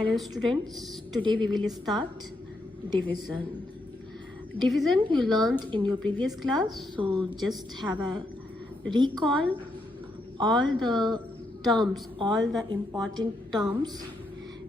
Hello students, today we will start division. Division you learned in your previous class, so just have a recall all the terms, all the important terms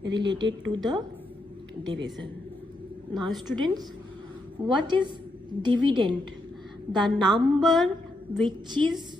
related to the division. Now students, what is dividend? The number which is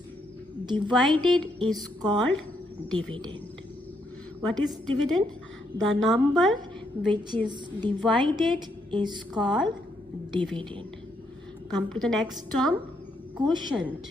divided is called dividend. What is dividend? The number which is divided is called dividend. Come to the next term, quotient.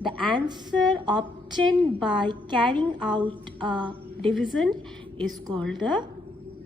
The answer obtained by carrying out a division is called the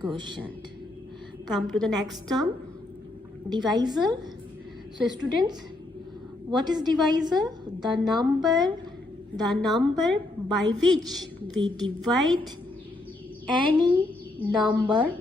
quotient. Come to the next term, divisor. So students, what is divisor? The number by which we divide any number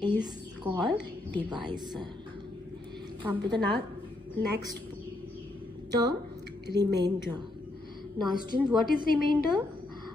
is called divisor. Come to the next term, remainder. Now students, what is remainder?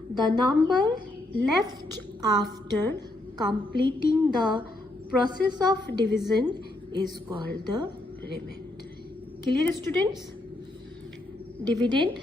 The number left after completing the process of division is called the remainder. Clear students? Dividend,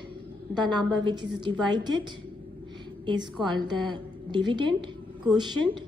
the number which is divided is called the dividend. Quotient,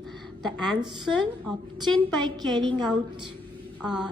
the answer obtained by carrying out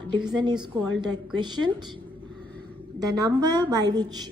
division is called the quotient. The number by which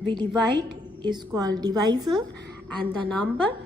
we divide is called divisor, and the number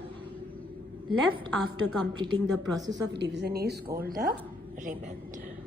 left after completing the process of division is called the remainder.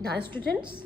Now students,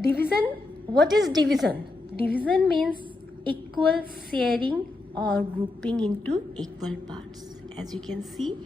division, what is division? Division means equal sharing or grouping into equal parts. As you can see,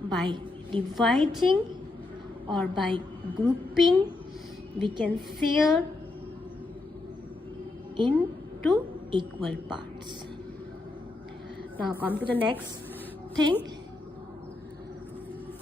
by dividing or by grouping, we can share into equal parts. Now come to the next thing,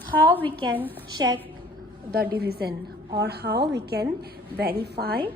how we can check the division or how we can verify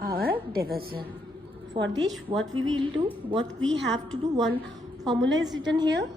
our division. For this, what we will do, what we have to do, one formula is written here.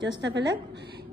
Just have a look.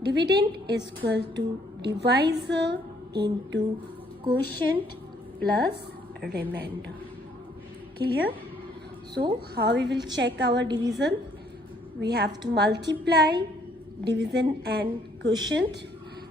Dividend is equal to divisor into quotient plus remainder. Clear? So how we will check our division? We have to multiply division and quotient,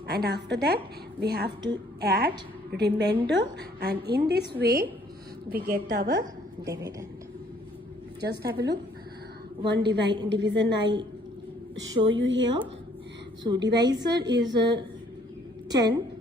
and after that we have to add remainder, and in this way we get our dividend. Just have a look. One division I show you here. So divisor is 10,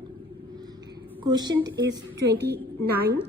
quotient is 29,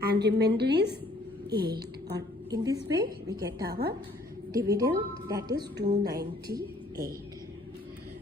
and remainder is 8. Or in this way we get our dividend, that is 298.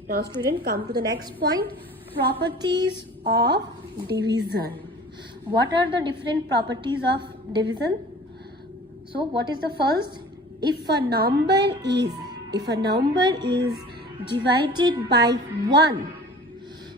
Now student, come to the next point, properties of division. What are the different properties of division? So what is the first? If a number is divided by 1,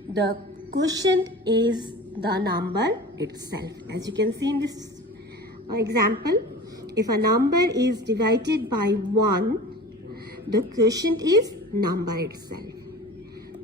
the quotient is the number itself. As you can see in this example, if a number is divided by 1, the quotient is number itself.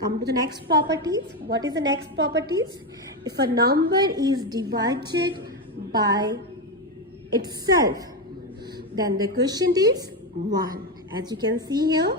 Come to the next properties. What is the next properties? If a number is divided by itself, then the quotient is 1. As you can see here,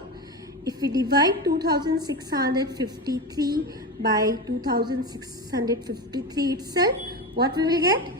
if we divide 2653 by 2653 itself, what we will get?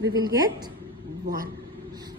We will get 1.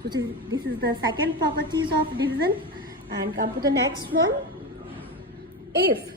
So this is the second properties of division. And come to the next one. If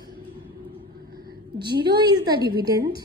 0 is the dividend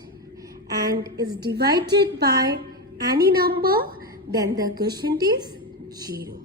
and is divided by any number, then the quotient is 0.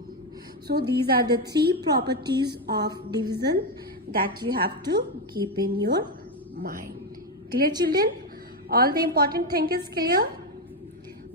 So these are the 3 properties of division that you have to keep in your mind. Clear children? All the important thing is clear.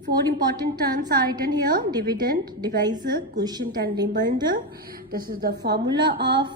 4 important terms are written here: dividend, divisor, quotient and remainder. This is the formula of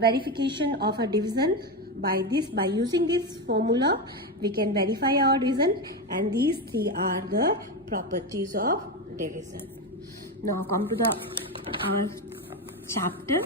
verification of a division. By using this formula, we can verify our division, and these 3 are the properties of division. Now come to the chapter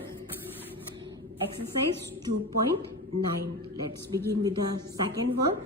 exercise 2.9. Let's begin with the second one.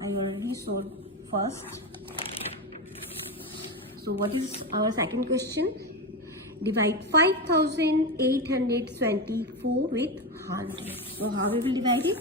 I already solved first. So what is our second question? Divide 5824 with 100. So how we will divide it?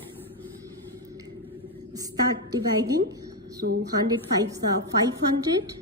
Start dividing. So 100 5s are 500.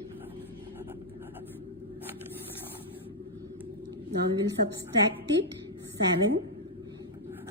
Now we will subtract it. 7,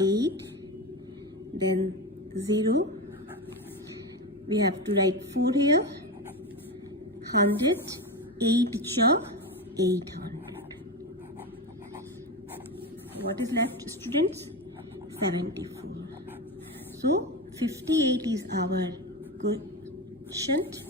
8, then 0. We have to write 4 here. 100, 8 sure, 800. What is left, students? 74. So 58 is our quotient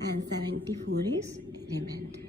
and 74 is remainder.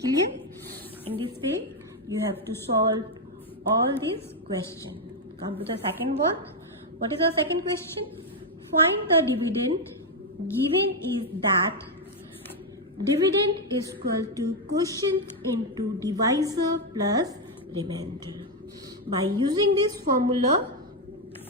Clear? In this way, you have to solve all these questions. Come to the second one. What is our second question? Find the dividend. Given is that dividend is equal to quotient into divisor plus remainder. By using this formula,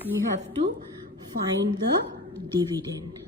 you have to find the dividend.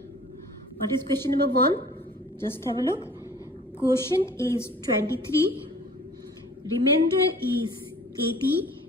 What is question number 1? Just have a look. Quotient is 23, remainder is 80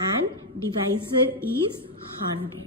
and divisor is 100.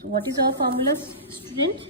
So what is our formula, student?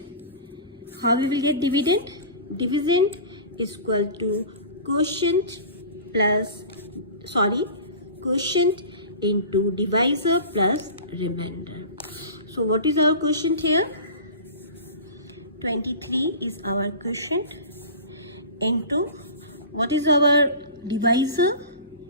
How we will get dividend? Dividend is equal to quotient into divisor plus remainder. So what is our quotient here? 23 is our quotient into what is our divisor?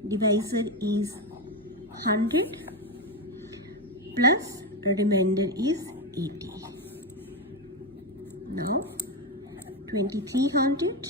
Divisor is 100 plus remainder is 80. Now 2300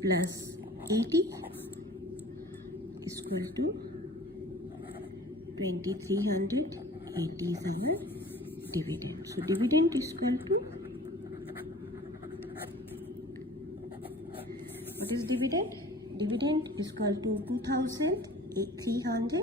plus 80 is equal to 2380 is our dividend. So dividend is equal to, what is dividend? Dividend is equal to 2380.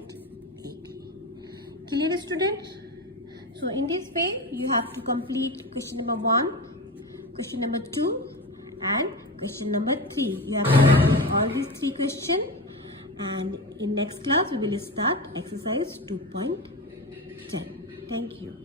Clear, student? So in this way, you have to complete question number 1, question number 2 and question number 3. You have to complete all these 3 questions, and in next class we will start exercise 2.10. Thank you.